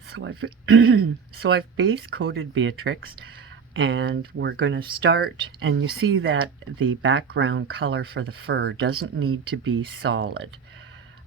So I've so I've base coated Beatrix, and we're going to start, and you see that the background color for the fur doesn't need to be solid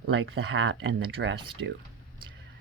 like the hat and the dress do.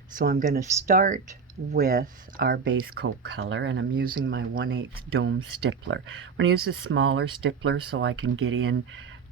So I'm going to start with our base coat color, and I'm using my 1/8 dome stippler. I'm going to use a smaller stippler so I can get in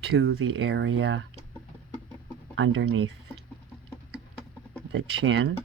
to the area underneath the chin.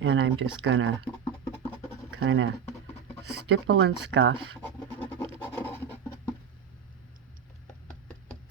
And I'm just going to kind of stipple and scuff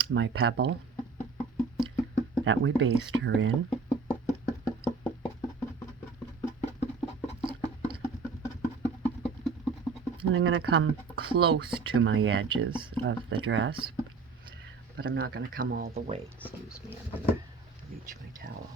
my pebble that we based her in. And I'm going to come close to my edges of the dress, but I'm not going to come all the way. Excuse me, I'm going to reach my towel.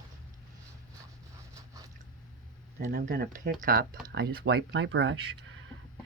Then I'm going to pick up, I just wipe my brush,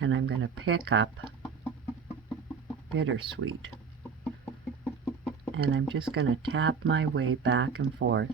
and I'm going to pick up Bittersweet. And I'm just going to tap my way back and forth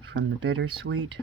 from the Bittersweet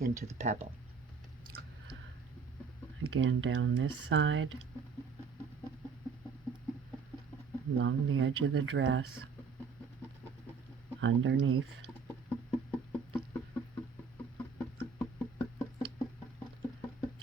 into the pebble. Again down this side, along the edge of the dress, underneath,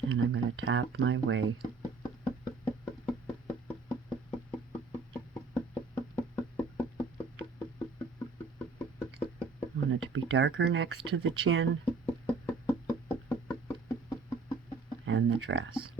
and I'm going to tap my way I want it to be darker next to the chin and the dress.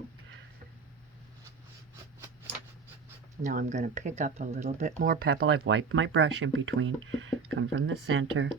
Now I'm going to pick up a little bit more pebble. I've wiped my brush in between, come from the center,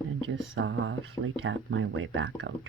and just softly tap my way back out.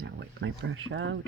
Now wipe my brush out,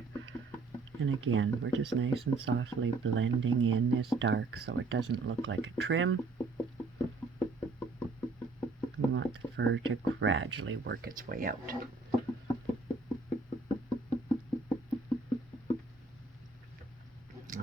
and again we're just nice and softly blending in this dark so it doesn't look like a trim. We want the fur to gradually work its way out.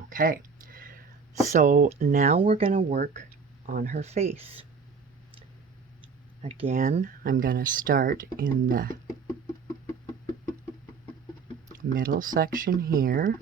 Okay, so now we're going to work on her face. Again, I'm going to start in the middle section here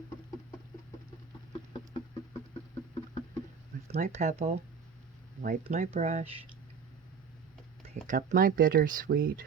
with my pebble, wipe my brush, pick up my Bittersweet,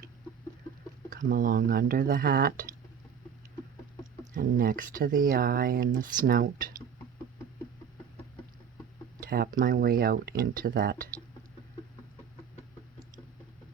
come along under the hat and next to the eye and the snout, tap my way out into that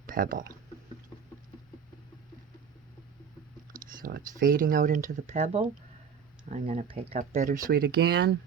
pebble. So it's fading out into the pebble. I'm going to pick up Bittersweet again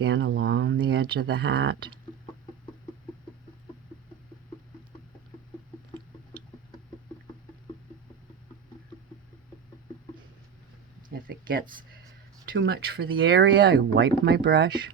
along the edge of the hat. If it gets too much for the area, I wipe my brush.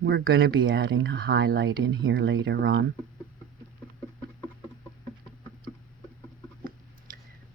We're going to be adding a highlight in here later on.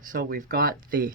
So we've got the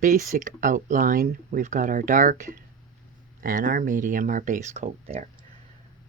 basic outline, we've got our dark and our medium, our base coat there.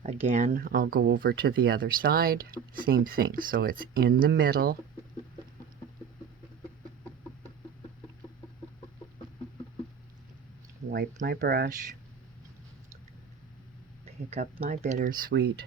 Again, I'll go over to the other side, same thing, so it's in the middle. Wipe my brush, pick up my Bittersweet,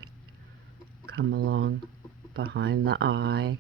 come along behind the eye,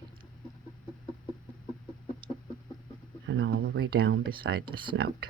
and all the way down beside the snout.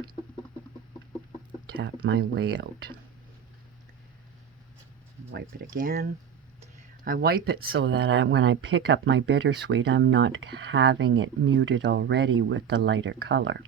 Tap my way out. Wipe it again. I wipe it so that when I pick up my Bittersweet, I'm not having it muted already with the lighter color.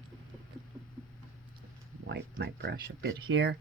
Wipe my brush a bit here.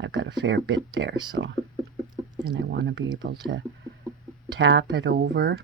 I've got a fair bit there, so, and I want to be able to tap it over.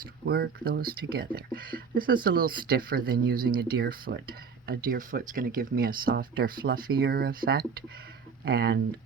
Just work those together. This is a little stiffer than using a deer foot. A deer foot's going to give me a softer, fluffier effect, and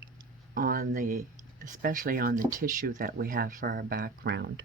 especially on the tissue that we have for our background.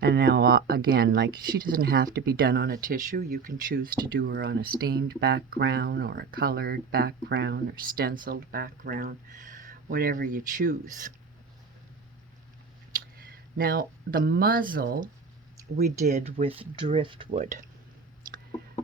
And now again, like, she doesn't have to be done on a tissue. You can choose to do her on a stained background or a colored background or stenciled background, whatever you choose. Now the muzzle we did with driftwood.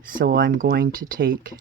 So I'm going to take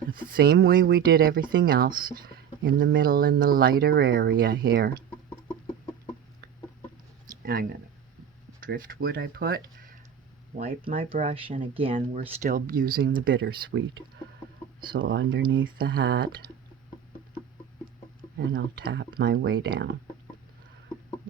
the same way we did everything else, in the middle, in the lighter area here. And I'm going to driftwood I put, wipe my brush, and again we're still using the bittersweet. So underneath the hat, and I'll tap my way down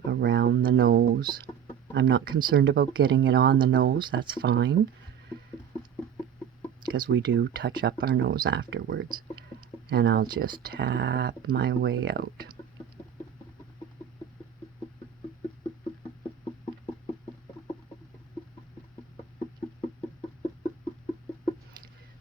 around the nose. I'm not concerned about getting it on the nose, that's fine, because we do touch up our nose afterwards. And I'll just tap my way out.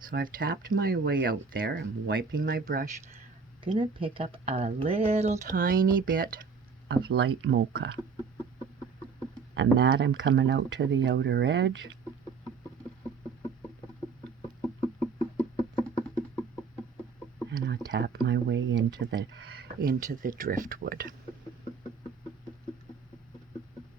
So I've tapped my way out there. I'm wiping my brush. I'm going to pick up a little tiny bit of light mocha. And that I'm coming out to the outer edge. And I tap my way into the driftwood.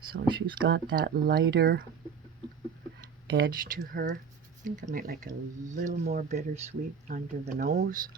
So she's got that lighter edge to her. I think I might like a little more bittersweet under the nose.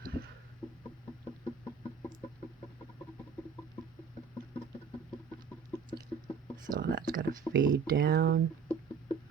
So that's got to fade down,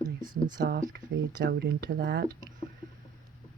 nice and soft, fades out into that.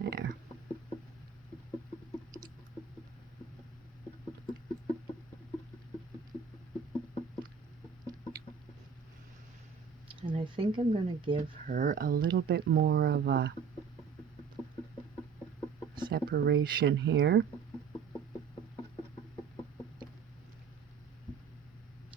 There. And I think I'm going to give her a little bit more of a separation here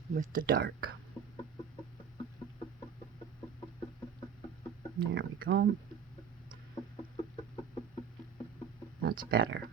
with the dark. There we go. That's better.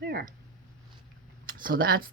There. So that's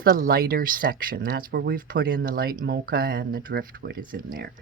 the lighter section. That's where we've put in the light mocha, and the driftwood is in there.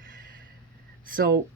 So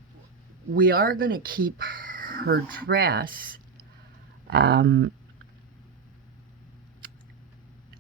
we are going to keep her dress.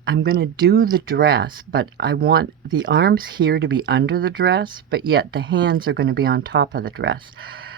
I'm going to do the dress, but I want the arms here to be under the dress, but yet the hands are going to be on top of the dress.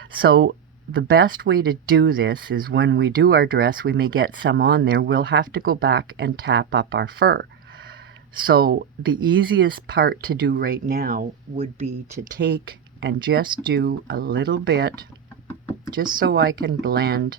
So the best way to do this is when we do our dress, we may get some on there. We'll have to go back and tap up our fur. So the easiest part to do right now would be to take and just do a little bit, just so I can blend.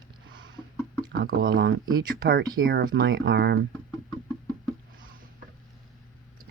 I'll go along each part here of my arm.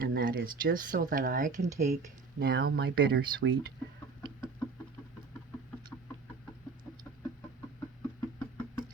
And that is just so that I can take now my bittersweet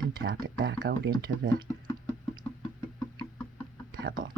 and tap it back out into the pebble.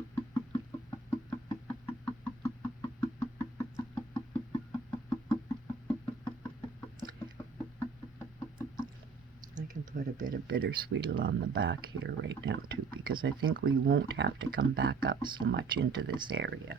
I can put a bit of bittersweet along the back here right now too, because I think we won't have to come back up so much into this area.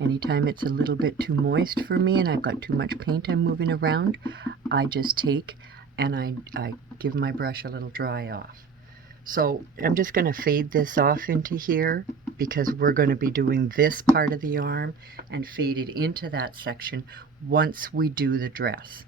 Anytime it's a little bit too moist for me and I've got too much paint I'm moving around, I just take and I give my brush a little dry off. So I'm just going to fade this off into here, because we're going to be doing this part of the arm and fade it into that section once we do the dress.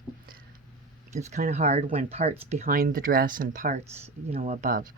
It's kind of hard when parts behind the dress and parts, you know, above.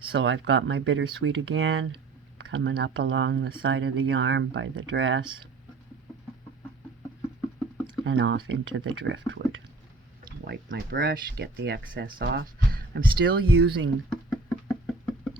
So I've got my bittersweet again, coming up along the side of the arm by the dress and off into the driftwood. Wipe my brush, get the excess off. I'm still using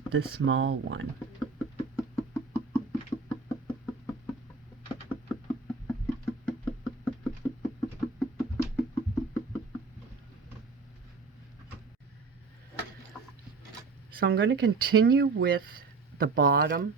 the small one. So I'm going to continue with the bottom,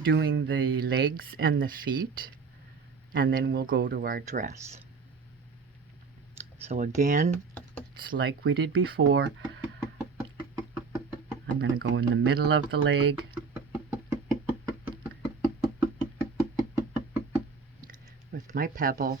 doing the legs and the feet, and then we'll go to our dress. So again, it's like we did before. I'm going to go in the middle of the leg, with my pebble.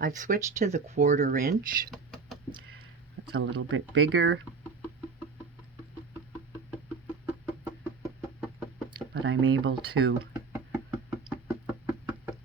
I've switched to the 1/4 inch. It's a little bit bigger, but I'm able to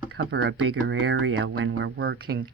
cover a bigger area when we're working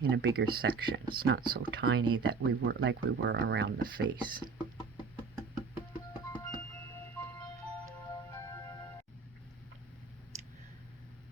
in a bigger section. It's not so tiny that we were like we were around the face.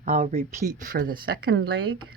I'll repeat for the second leg.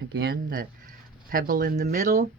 Again, the pebble in the middle,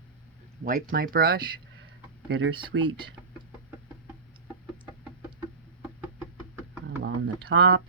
wipe my brush, bittersweet along the top,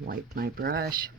wipe my brush,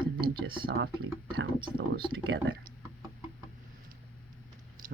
and then just softly pounce those together.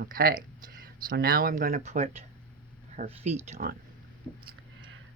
Okay, so now I'm going to put her feet on.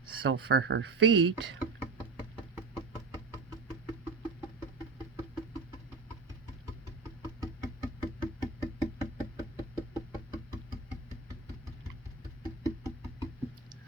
So for her feet,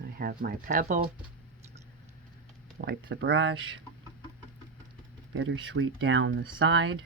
I have my pebble, wipe the brush, bittersweet down the side,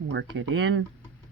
work it in,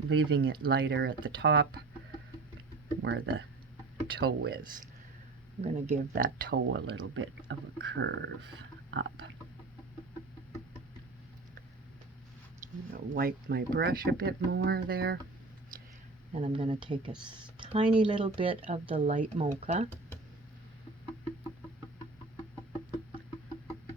leaving it lighter at the top where the toe is. I'm going to give that toe a little bit of a curve up. I'm going to wipe my brush a bit more there, and I'm going to take a tiny little bit of the light mocha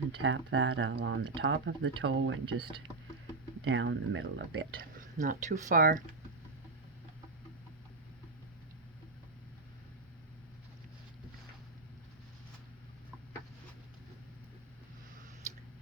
and tap that along the top of the toe and just down the middle a bit, not too far.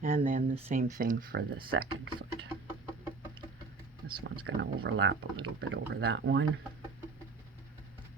And then the same thing for the second foot. This one's going to overlap a little bit over that one.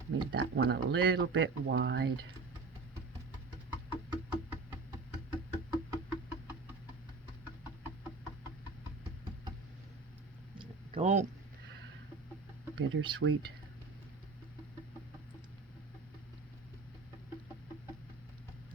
Made that one a little bit wide. There we go. Bittersweet.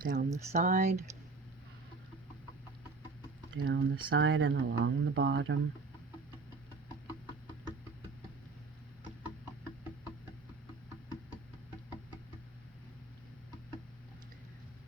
Down the side. Down the side and along the bottom.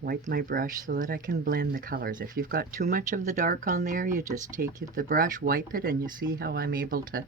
Wipe my brush so that I can blend the colors. If you've got too much of the dark on there, you just take the brush, wipe it, and you see how I'm able to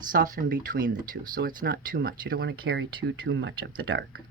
soften between the two. So it's not too much. You don't want to carry too much of the dark.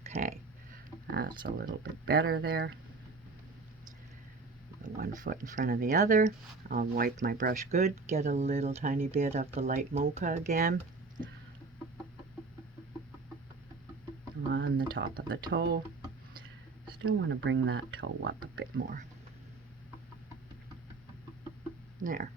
Okay, that's a little bit better there. One foot in front of the other. I'll wipe my brush good, get a little tiny bit of the light mocha again on the top of the toe. Still want to bring that toe up a bit more. There.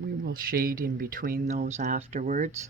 We will shade in between those afterwards.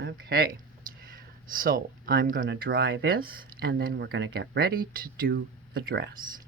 Okay, so I'm going to dry this and then we're going to get ready to do the dress.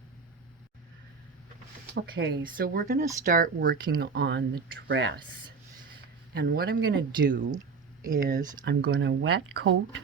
Okay, so we're going to start working on the dress, and what I'm going to do is I'm going to wet coat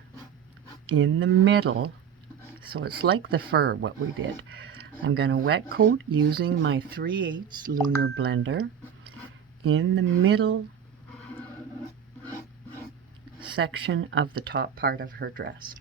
in the middle, so it's like the fur what we did. I'm going to wet coat using my 3/8 lunar blender in the middle section of the top part of her dress.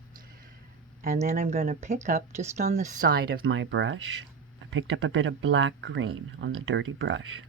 And then I'm going to pick up just on the side of my brush. I picked up a bit of black green on the dirty brush.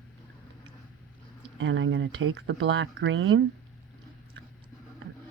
And I'm going to take the black green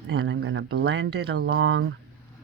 and I'm going to blend it along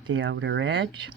the outer edge,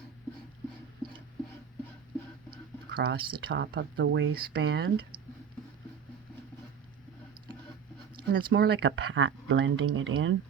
across the top of the waistband. And it's more like a pat, blending it in.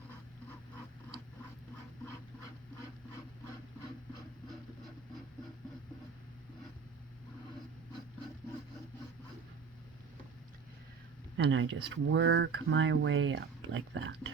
And I just work my way up like that.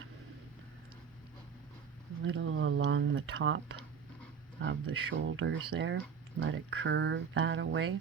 A little along the top of the shoulders there. Let it curve that away.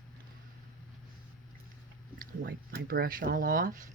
Wipe my brush all off.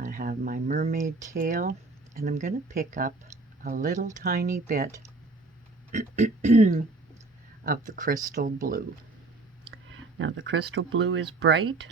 I have my mermaid tail, and I'm going to pick up a little tiny bit of the crystal blue. Now the crystal blue is bright,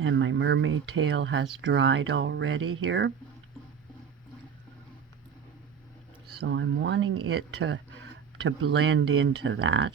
and my mermaid tail has dried already here. So I'm wanting it to blend into that.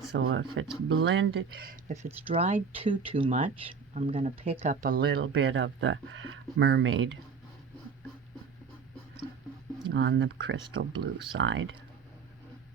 So if it's blended, if it's dried too much, I'm going to pick up a little bit of the mermaid on the crystal blue side.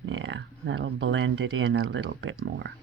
Yeah, that'll blend it in a little bit more.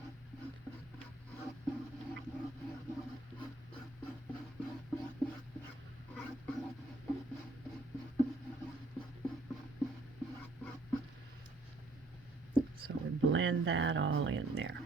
So we blend that all in there.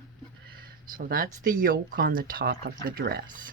So that's the yoke on the top of the dress.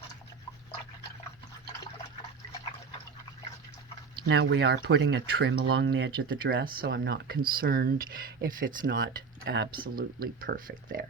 Now we are putting a trim along the edge of the dress, so I'm not concerned if it's not absolutely perfect there.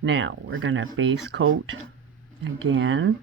Now we're going to base coat again,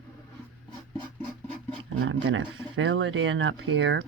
and I'm going to fill it in up here.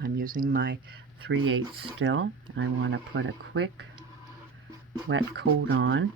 I'm using my 3/8 still. I want to put a quick wet coat on.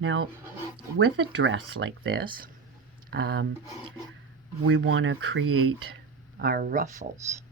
Now, with a dress like this, we want to create our ruffles.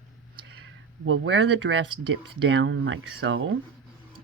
Well, where the dress dips down like so,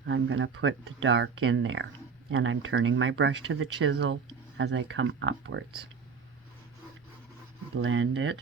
I'm going to put the dark in there. And I'm turning my brush to the chisel as I come upwards. Blend it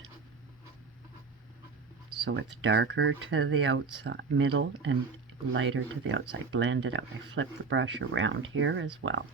so it's darker to the outside, middle, and lighter to the outside. Blend it out. I flip the brush around here as well.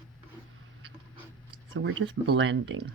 So we're just blending.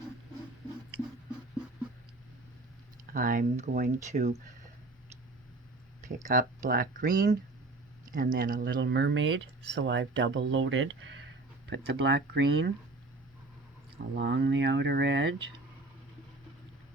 I'm going to pick up black green and then a little mermaid, so I've double loaded. Put the black green along the outer edge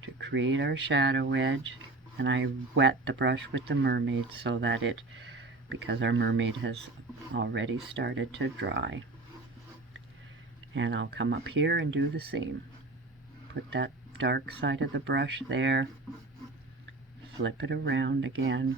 to create our shadow edge, and I wet the brush with the mermaid so that because our mermaid has already started to dry. And I'll come up here and do the same. Put that dark side of the brush there, flip it around again,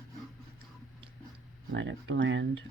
let it blend.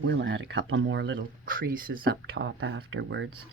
We'll add a couple more little creases up top afterwards.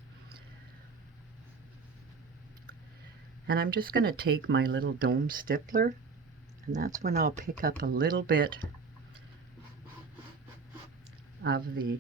And I'm just going to take my little dome stippler, and that's when I'll pick up a little bit of the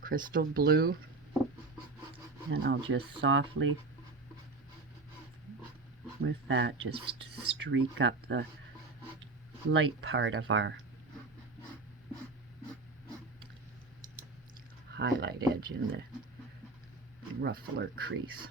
crystal blue, and I'll just softly, with that, just streak up the light part of our highlight edge in the ruffler crease.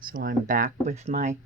So I'm back with my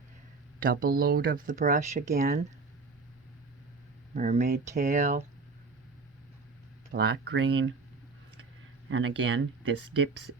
double load of the brush again. Mermaid tail, black green, and again this dips,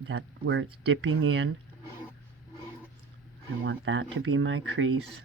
that where it's dipping in, I want that to be my crease.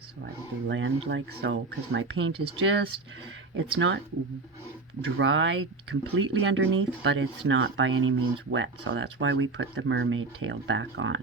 So I blend like so, because my paint is just, it's not dry completely underneath, but it's not by any means wet, so that's why we put the mermaid tail back on.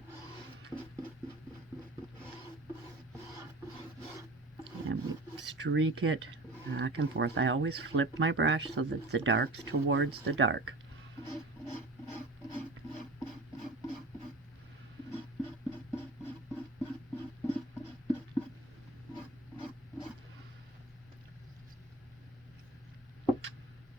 streak it back and forth. I always flip my brush so that the dark's towards the dark.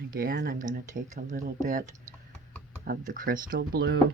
Again, I'm going to take a little bit of the crystal blue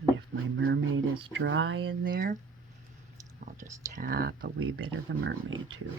and if my mermaid is dry in there, I'll just tap a wee bit of the mermaid too.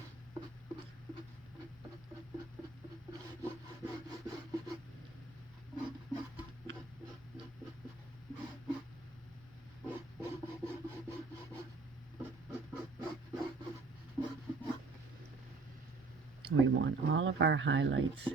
We want all of our highlights,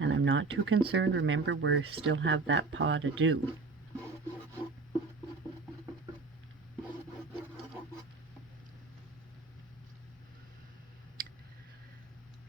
and I'm not too concerned. Remember, we still have that paw to do.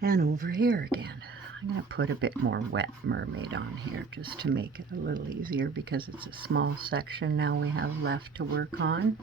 And over here again, I'm going to put a bit more wet mermaid on here just to make it a little easier because it's a small section now we have left to work on.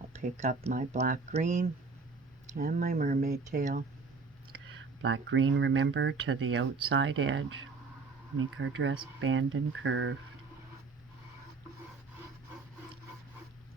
I'll pick up my black green and my mermaid tail. Black green, remember, to the outside edge. Make our dress bend and curve.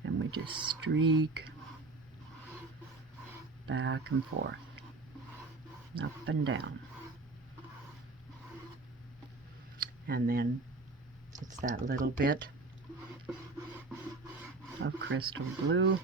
And we just streak back and forth, up and down. And then it's that little bit of crystal blue.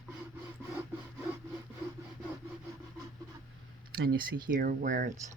And you see here where it's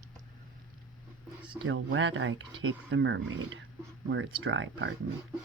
still wet, I take the mermaid, where it's dry, pardon me,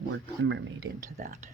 work the mermaid into that.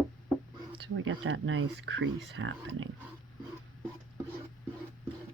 So we get that nice crease happening.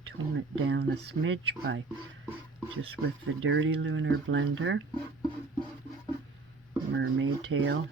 Tone it down a smidge by just with the Dirty Lunar blender. Mermaid tail,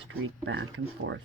streak back and forth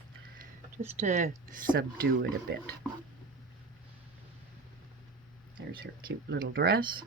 just to subdue it a bit. There's her cute little dress.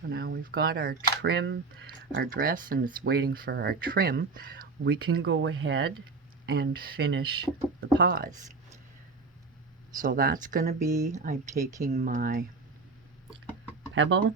So now we've got our trim, our dress, and it's waiting for our trim. We can go ahead and finish the paws. So that's going to be, I'm taking my pebble,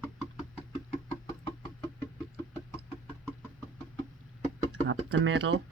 up the middle,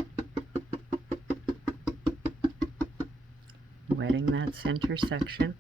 wetting that center section.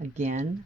Again,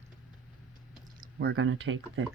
we're going to take the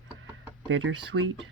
bittersweet,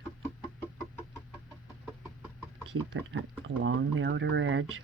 keep it along the outer edge,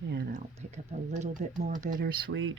and I'll pick up a little bit more bittersweet,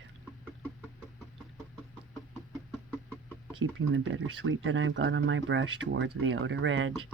keeping the bittersweet that I've got on my brush towards the outer edge.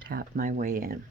Tap my way in.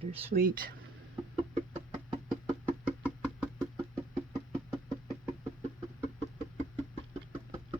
Bittersweet.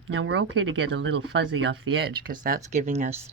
Now we're okay to get a little fuzzy off the edge because that's giving us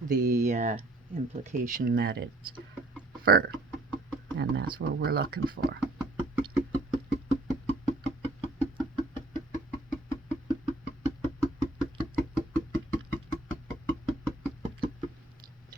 the implication that it's fur, and that's what we're looking for.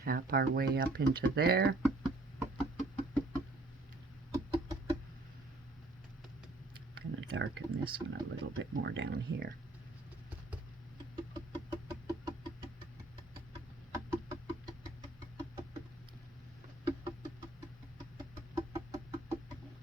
tap our way up into there. I'm going to darken this one a little bit more down here.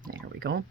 There we go.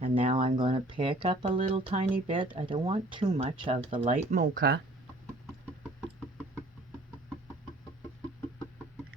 And now I'm going to pick up a little tiny bit. I don't want too much of the light mocha.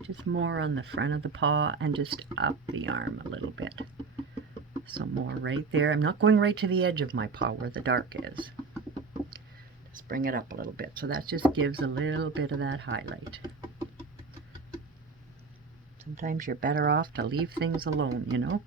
Just more on the front of the paw and just up the arm a little bit. So more right there. I'm not going right to the edge of my paw where the dark is. Just bring it up a little bit. So that just gives a little bit of that highlight. Sometimes you're better off to leave things alone, you know.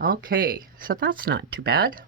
Okay, so that's not too bad.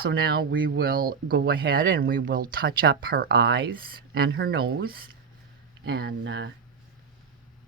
So now we will go ahead and we will touch up her eyes and her nose and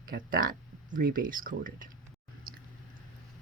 get that rebase coated.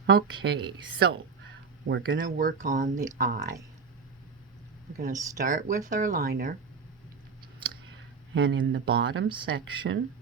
Okay, so we're going to work on the eye. We're going to start with our liner, and in the bottom section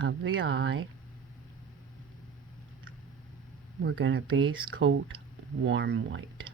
of the eye we're going to base coat warm white.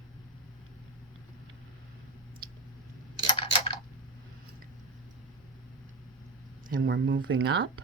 And we're moving up,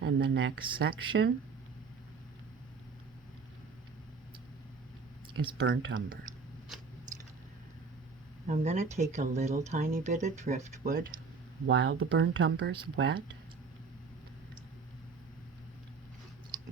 and the next section is burnt umber. I'm going to take a little tiny bit of driftwood while the burnt umber is wet.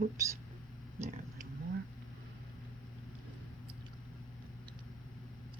Oops, there, a little more.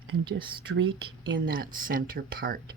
And just streak in that center part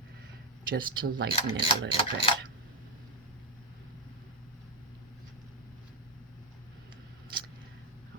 just to lighten it a little bit.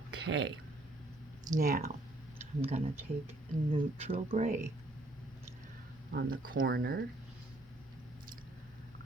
Okay, now I'm going to take neutral gray on the corner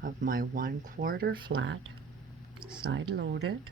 of my 1/4 flat, side loaded,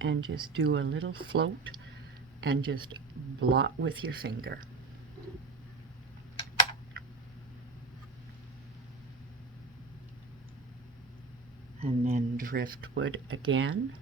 and just do a little float and just blot with your finger. And then driftwood again.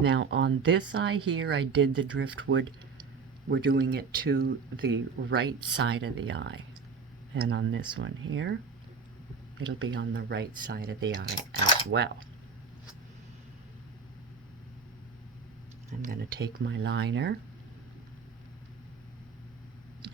Now on this eye here I did the driftwood, we're doing it to the right side of the eye, and on this one here it'll be on the right side of the eye as well. I'm going to take my liner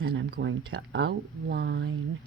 and I'm going to outline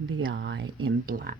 the eye in black.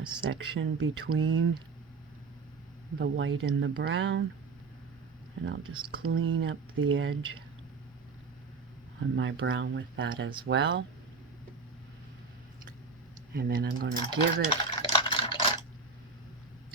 A section between the white and the brown, and I'll just clean up the edge on my brown with that as well. And then I'm going to give it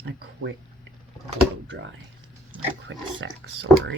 a quick blow dry. A quick sec, sorry.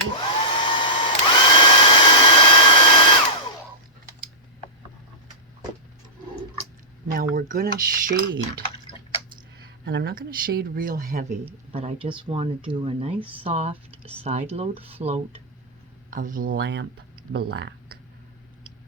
Now we're going to shade, and I'm not going to shade real heavy, but I just want to do a nice soft side load float of lamp black.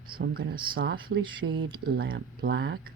So I'm going to softly shade lamp black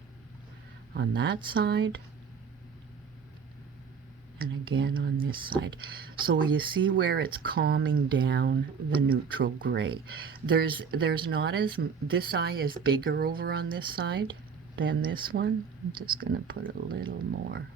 on that side and again on this side. So you see where it's calming down the neutral gray. There's not as, this eye is bigger over on this side than this one. I'm just going to put a little more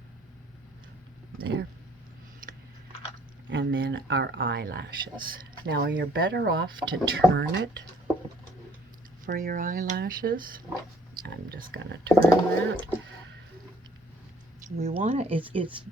there. And then our eyelashes. Now you're better off to turn it for your eyelashes. I'm just going to turn that. We want to, it's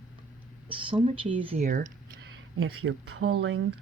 so much easier if you're pulling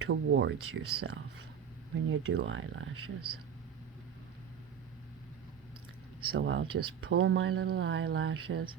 towards yourself when you do eyelashes. So I'll just pull my little eyelashes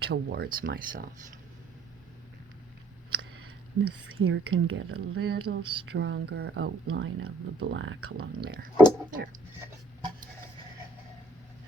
towards myself. This here can get a little stronger outline of the black along there. There.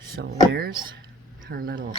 So there's her little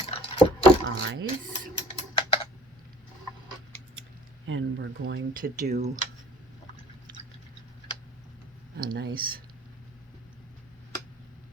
eyes. And we're going to do a nice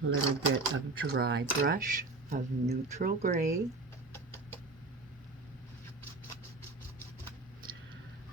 little bit of dry brush of neutral gray.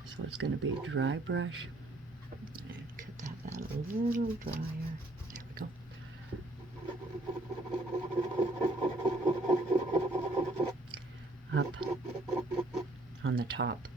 So it's going to be a dry brush. And could have that a little drier. There we go. Up on the top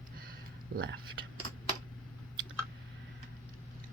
left.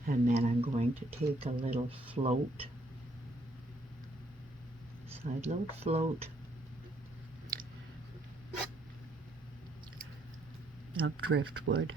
And then I'm going to take a little float, side load float, of driftwood,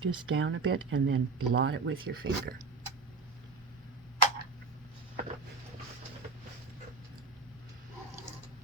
just down a bit, and then blot it with your finger.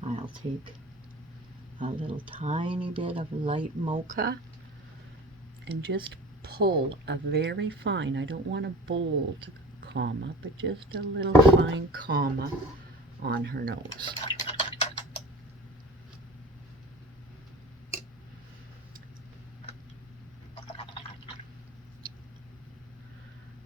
I'll take a little tiny bit of light mocha and just pull a very fine, I don't want a bold comma, but just a little fine comma on her nose.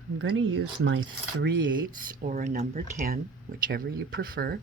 I'm going to use my 3/8 or a number 10, whichever you prefer.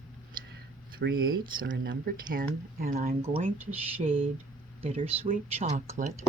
3/8 or a number 10, and I'm going to shade Bittersweet Chocolate.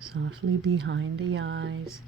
Softly behind the eyes.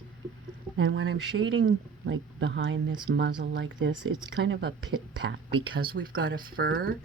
And when I'm shading like behind this muzzle like this, it's kind of a pit-pat because we've got a fur,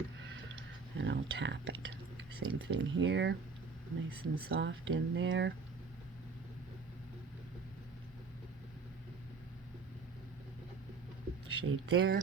and I'll tap it. Same thing here, nice and soft in there. Shade there.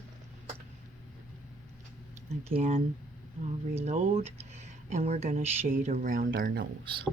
Again, I'll reload, and we're going to shade around our nose.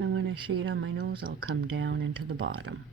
And when I shade on my nose, I'll come down into the bottom.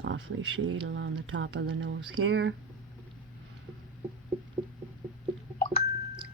Softly shade along the top of the nose here,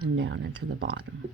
and down into the bottom.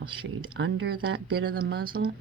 I'll shade under that bit of the muzzle,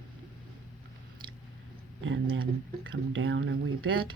and then come down a wee bit,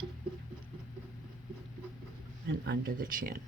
and under the chin.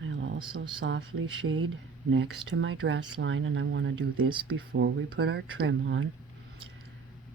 I'll also softly shade next to my dress line, and I want to do this before we put our trim on.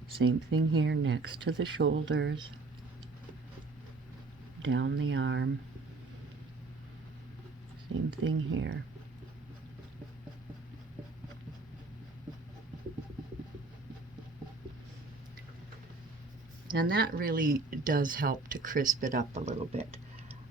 Same thing here, next to the shoulders, down the arm. Same thing here. And that really does help to crisp it up a little bit.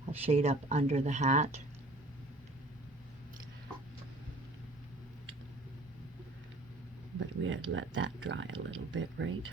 I'll shade up under the hat. But we had let that dry a little bit, right?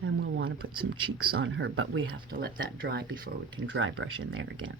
And we'll want to put some cheeks on her, but we have to let that dry before we can dry brush in there again.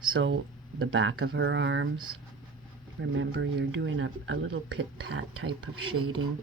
So the back of her arms, remember you're doing a little pit-pat type of shading.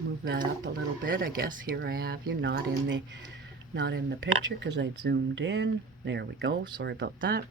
Move that up a little bit. I guess here I have you, not in the picture because I zoomed in. There we go. Sorry about that.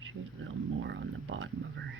Shade a little more on the bottom of her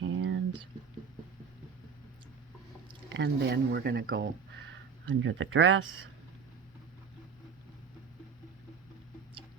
hands. And then we're going to go under the dress.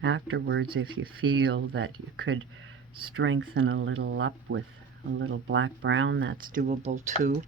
Afterwards, if you feel that you could strengthen a little up with a little black brown, that's doable too.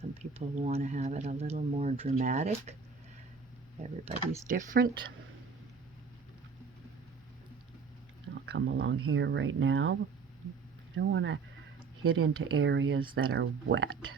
Some people want to have it a little more dramatic. Everybody's different. I'll come along here right now. I don't want to hit into areas that are wet.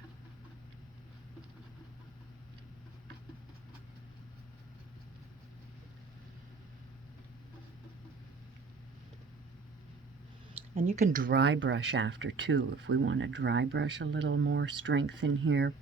And you can dry brush after too. If we want to dry brush a little more strength in here,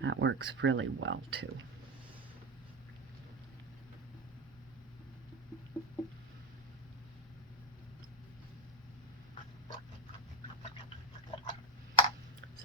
that works really well too.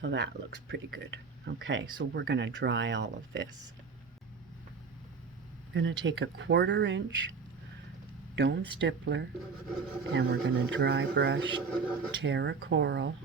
So that looks pretty good. Okay, so we're going to dry all of this. I'm going to take a 1/4 inch Dome Stippler and we're going to dry brush Terra Coral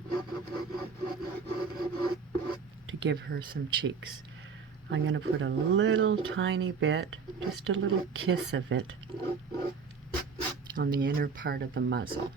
to give her some cheeks. I'm going to put a little tiny bit, just a little kiss of it, on the inner part of the muzzle.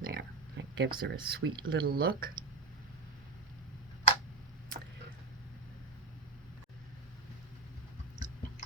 There, that gives her a sweet little look.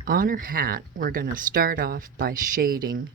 On her hat, we're going to start off by shading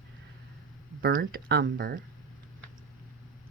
Burnt Umber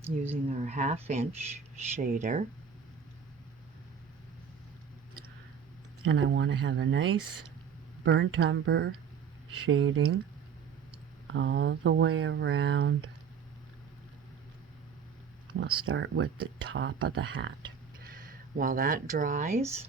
using our 1/2 inch shader. And I want to have a nice burnt umber shading all the way around. We'll start with the top of the hat. While that dries,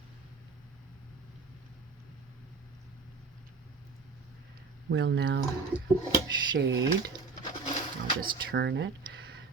we'll now shade. I'll just turn it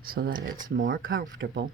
so that it's more comfortable.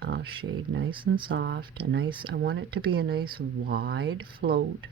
I'll shade nice and soft, I want it to be a nice wide float.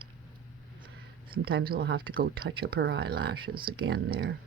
Sometimes we'll have to go touch up her eyelashes again there.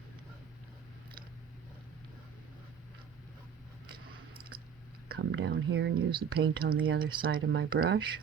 Come down here and use the paint on the other side of my brush.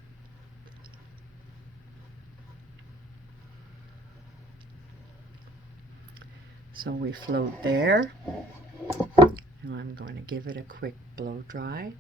So we float there. Now I'm going to give it a quick blow dry.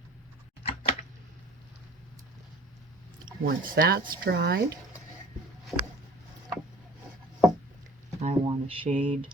Once that's dried, I want to shade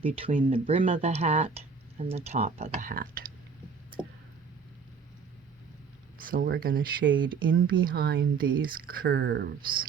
between the brim of the hat and the top of the hat. So we're going to shade in behind these curves.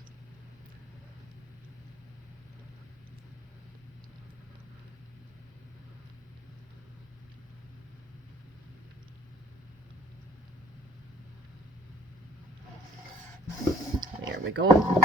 There we go.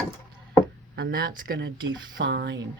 And that's going to define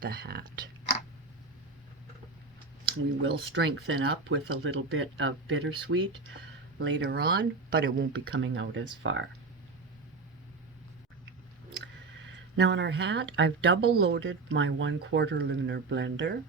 the hat. We will strengthen up with a little bit of bittersweet later on, but it won't be coming out as far. Now on our hat, I've double loaded my 1/4 lunar blender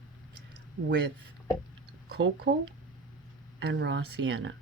with cocoa and raw sienna.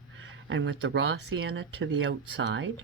And with the raw sienna to the outside,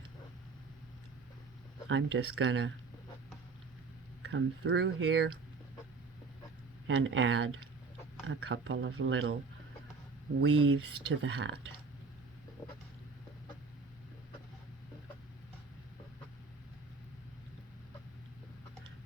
I'm just gonna come through here and add a couple of little weaves to the hat.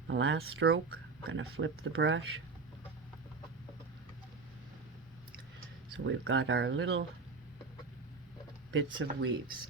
The last stroke, I'm going to flip the brush. So we've got our little bits of weaves.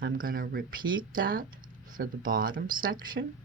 I'm going to repeat that for the bottom section.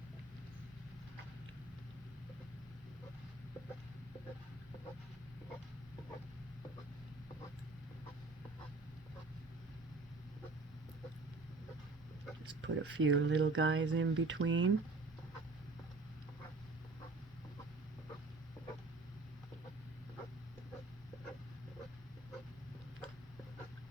Just put a few little guys in between.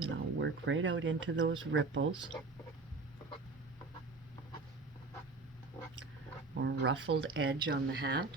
And I'll work right out into those ripples or ruffled edge on the hat.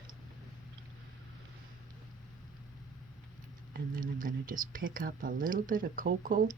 And then I'm going to just pick up a little bit of cocoa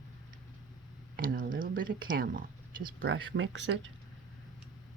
and a little bit of camel. Just brush mix it,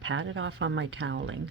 pat it off on my toweling,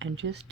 and just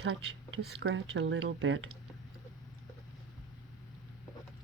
scratch a little bit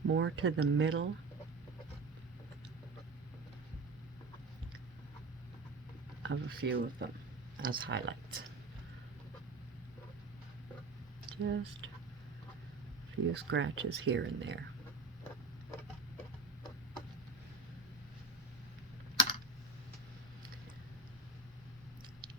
more to the middle of a few of them as highlights. Just a few scratches here and there.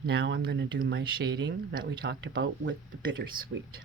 Now I'm going to do my shading that we talked about with the bittersweet.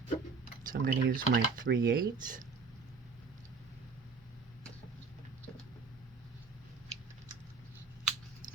So I'm going to use my 3/8.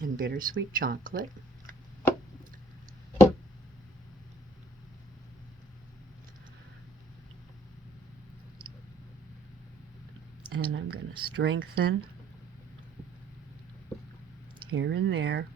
and bittersweet chocolate. And I'm going to strengthen here and there.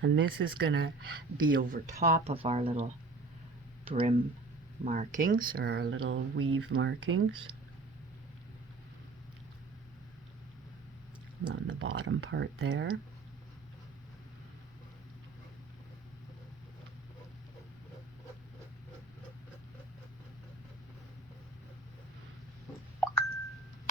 And this is going to be over top of our little brim markings, or our little weave markings on the bottom part there.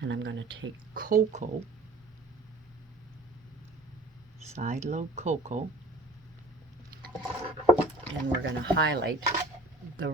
And I'm going to take cocoa, side load cocoa, and we're going to highlight the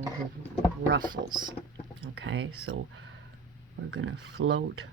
ruffles. Okay, so we're going to float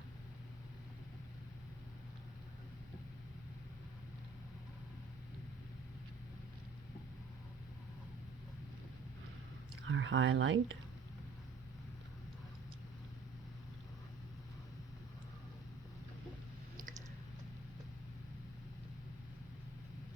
our highlight.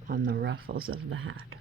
On the ruffles of the hat.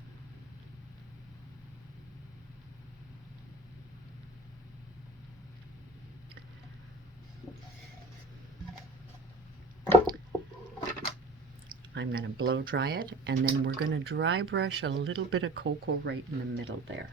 I'm going to blow dry it, and then we're going to dry brush a little bit of cocoa right in the middle there.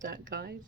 That, guys?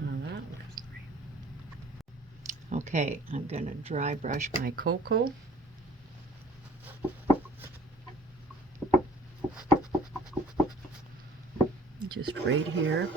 Well, that looks great. Okay, I'm going to dry brush my cocoa. Just right here.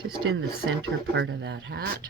Just in the center part of that hat.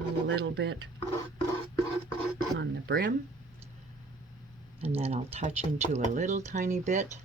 A little bit on the brim. And then I'll touch into a little tiny bit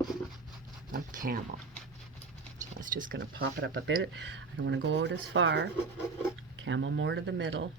of camel. So it's just going to pop it up a bit. I don't want to go out as far. Camel more to the middle.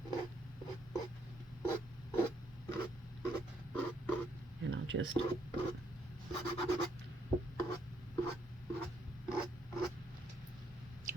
And I'll just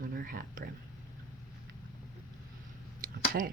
on our hat brim. Okay.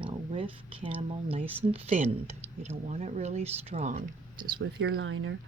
Now with camel nice and thinned. You don't want it really strong. Just with your liner,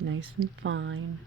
nice and fine.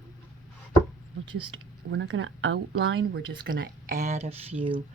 We're not going to outline, we're just going to add a few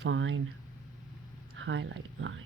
fine highlight lines.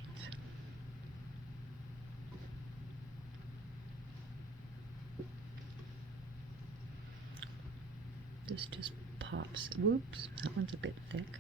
This just pops. Whoops, that one's a bit thick.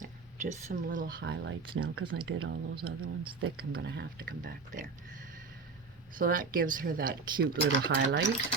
There, just some little highlights now because I did all those other ones thick. I'm going to have to come back there. So that gives her that cute little highlight.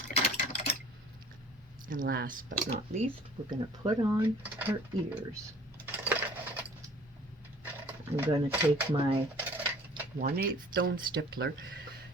And last but not least, we're going to put on her ears. I'm going to take my 1/8 stone stippler,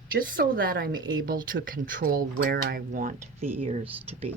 just so that I'm able to control where I want the ears to be.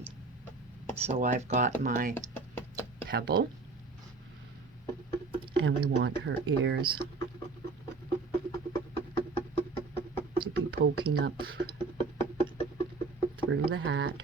So I've got my pebble, and we want her ears to be poking up through the hat.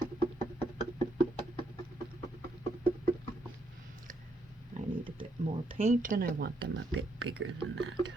I need a bit more paint, and I want them a bit bigger than that.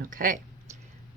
Okay,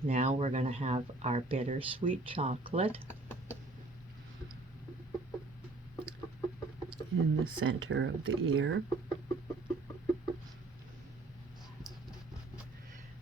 now we're going to have our bittersweet chocolate in the center of the ear.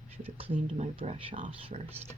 Should have cleaned my brush off first.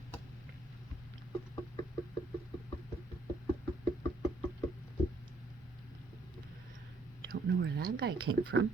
Don't know where that guy came from.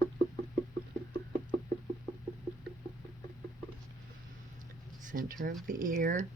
Center of the ear,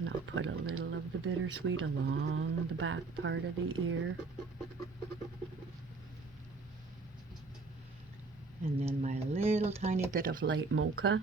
And I'll put a little of the bittersweet along the back part of the ear. And then my little tiny bit of light mocha.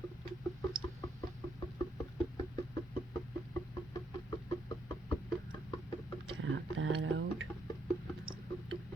Tap that out.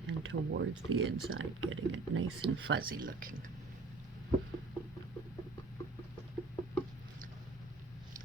And towards the inside, getting it nice and fuzzy looking.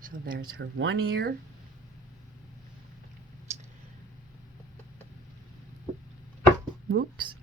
So there's her one ear. Whoops.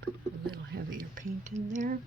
Put a little heavier paint in there.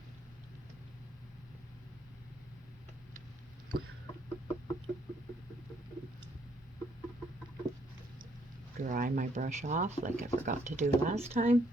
Dry my brush off like I forgot to do last time.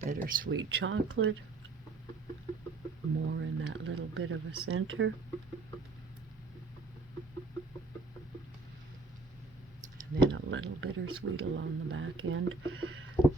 Bittersweet chocolate. More in that little bit of a center. And then a little bittersweet along the back end.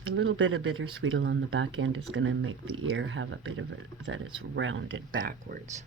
A little bit of bittersweet along the back end is going to make the ear have a bit of it that it's rounded backwards.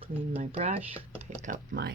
Clean my brush, pick up my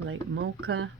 light mocha,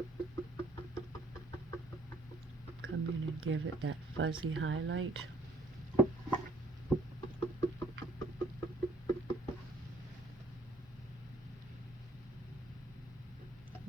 come in and give it that fuzzy highlight.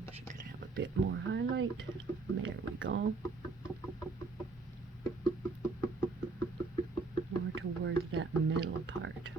Wish I could have a bit more highlight. There we go. More towards that middle part.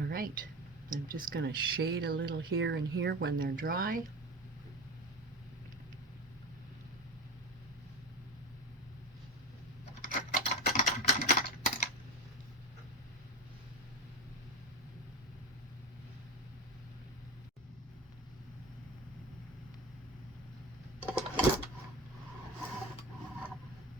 Alright, I'm just going to shade a little here and here when they're dry.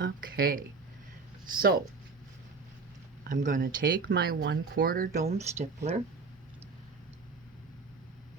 Okay, so I'm going to take my 1/4 dome stippler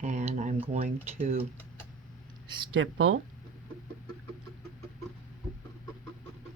and I'm going to stipple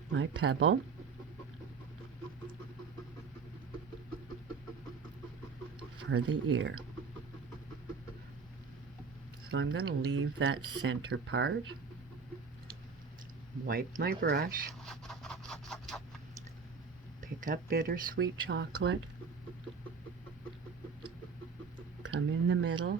my pebble for the ear. So I'm going to leave that center part, wipe my brush, pick up bittersweet chocolate, come in the middle,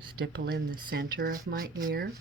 stipple in the center of my ear,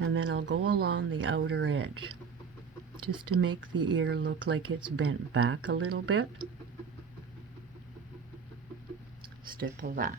and then I'll go along the outer edge just to make the ear look like it's bent back a little bit. Stipple that.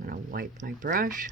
I'm going to wipe my brush,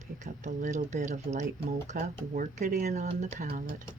pick up a little bit of light mocha, work it in on the palette,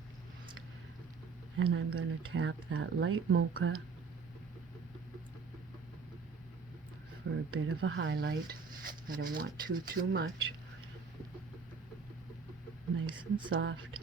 and I'm going to tap that light mocha for a bit of a highlight. I don't want too much. Nice and soft.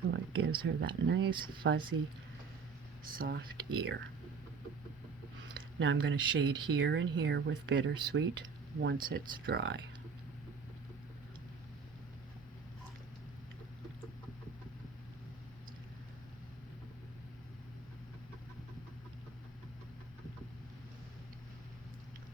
So it gives her that nice fuzzy soft ear. Now I'm going to shade here and here with bittersweet once it's dry.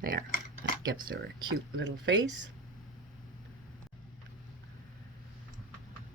There, that gives her a cute little face.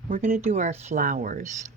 We're going to do our flowers,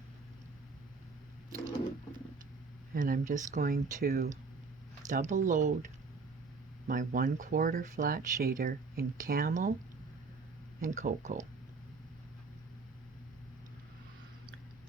and I'm just going to double load my 1/4 flat shader in Camel and Cocoa.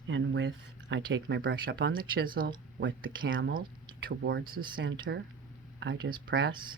And I take my brush up on the chisel with the Camel towards the center. I just press,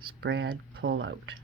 spread, pull out.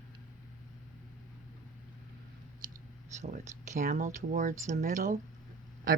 So it's Camel towards the middle,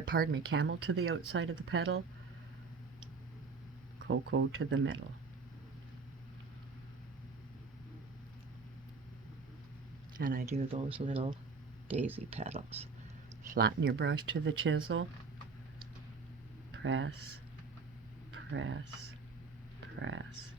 pardon me, Camel to the outside of the petal, Cocoa to the middle. and I do those little daisy petals. Flatten your brush to the chisel, press, press, press.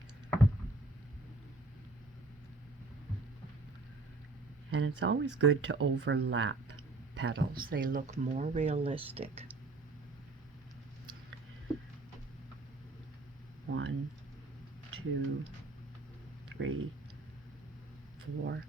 And it's always good to overlap petals. They look more realistic. 1, 2, 3, 4.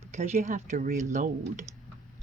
Because you have to reload,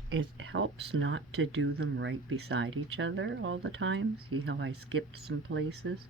it helps not to do them right beside each other all the time. See how I skipped some places?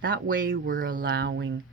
That way we're allowing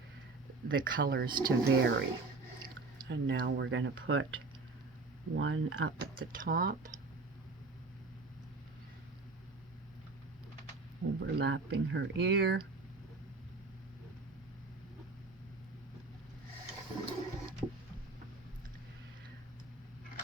the colors to vary. And now we're going to put one up at the top, overlapping her ear.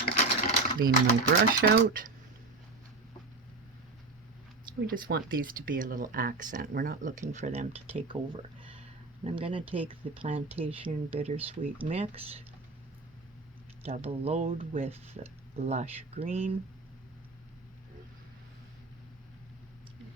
Clean my brush out. We just want these to be a little accent. We're not looking for them to take over. And I'm going to take the Plantation Bittersweet Mix, double load with Lush Green,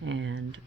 and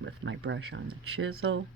with my brush on the chisel,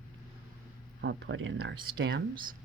I'll put in our stems.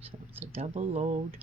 So it's a double load.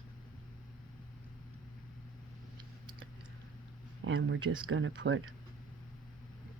And we're just going to put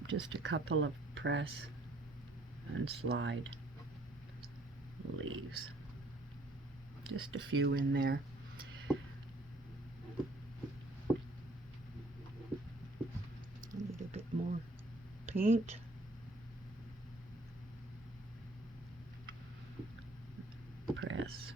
just a couple of press and slide leaves. Just a few in there. A little bit more paint. Press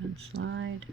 and slide.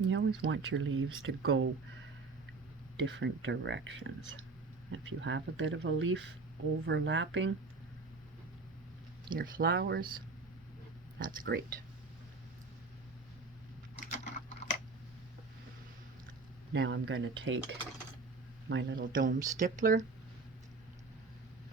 You always want your leaves to go different directions. If you have a bit of a leaf overlapping your flowers, that's great. Now I'm going to take my little dome stippler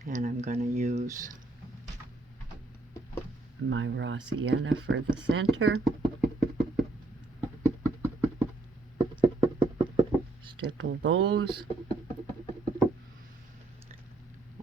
and I'm going to use my raw sienna for the center. Stipple those,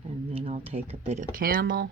and then I'll take a bit of camel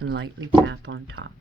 and lightly tap on top.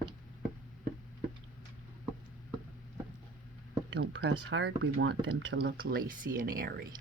Don't press hard, we want them to look lacy and airy.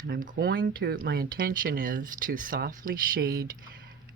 And I'm going to, my intention is to softly shade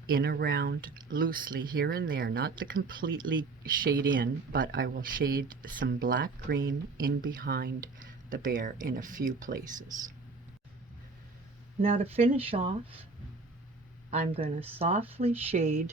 in around loosely here and there, not to completely shade in, but I will shade some black green in behind the bear in a few places. Now to finish off, I'm going to softly shade,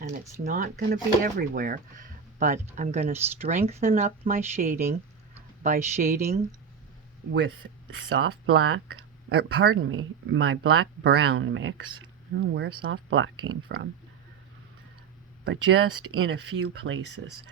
and it's not going to be everywhere, but I'm going to strengthen up my shading by shading with soft black, or pardon me, my black brown mix. I don't know where soft black came from, but just in a few places.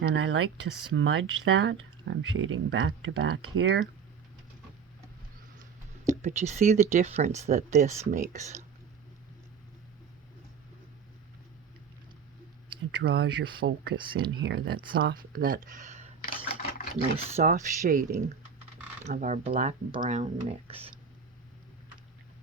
And I like to smudge that. I'm shading back to back here. But you see the difference that this makes. It draws your focus in here. That soft, that nice soft shading of our black brown mix.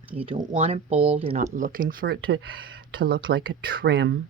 You don't want it bold. You're not looking for it to look like a trim.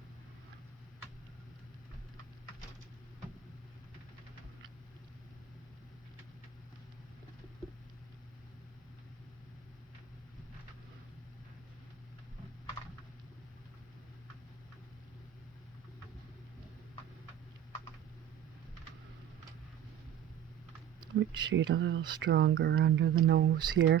Might shade a little stronger under the nose here.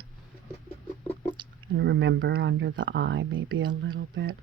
And remember, under the eye, maybe a little bit.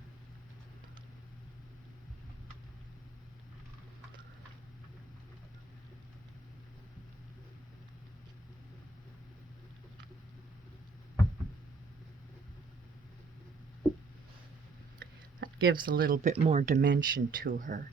Gives a little bit more dimension to her.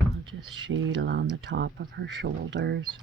I'll just shade along the top of her shoulders,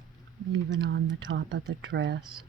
even on the top of the dress.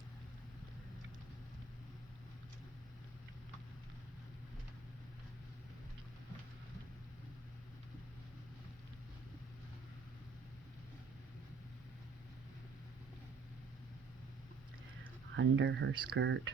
Under her skirt.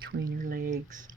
Between her legs.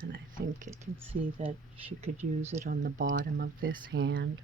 And I think you can see that she could use it on the bottom of this hand.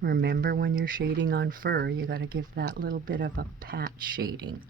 Remember, when you're shading on fur, you got to give that little bit of a patch shading.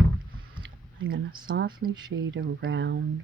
I'm going to softly shade around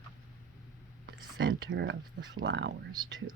the center of the flowers too.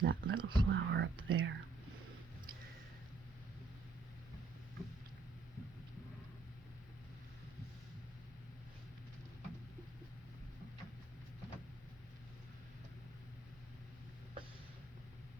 That little flower up there.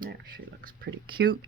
There, she looks pretty cute.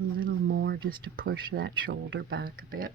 A little more just to push that shoulder back a bit.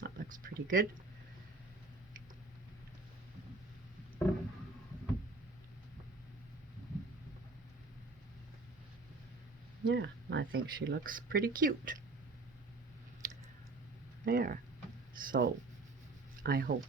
That looks pretty good. Yeah, I think she looks pretty cute. There. So, I hope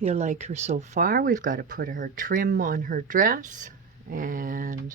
you liked her so far. We've got to put her trim on her dress, and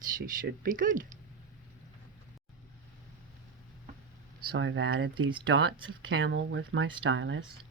she should be good. So I've added these dots of camel with my stylus,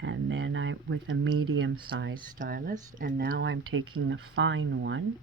and then with a medium-sized stylus, and now I'm taking a fine one,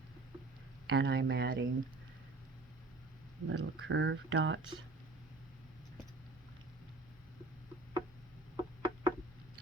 and I'm adding little curved dots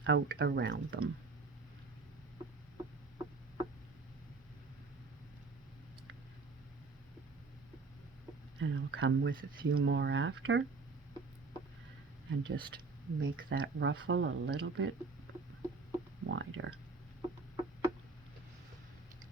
out around them. And I'll come with a few more after and just make that ruffle a little bit wider.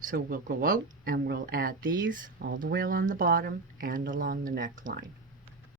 So we'll go out and we'll add these all the way along the bottom and along the neckline.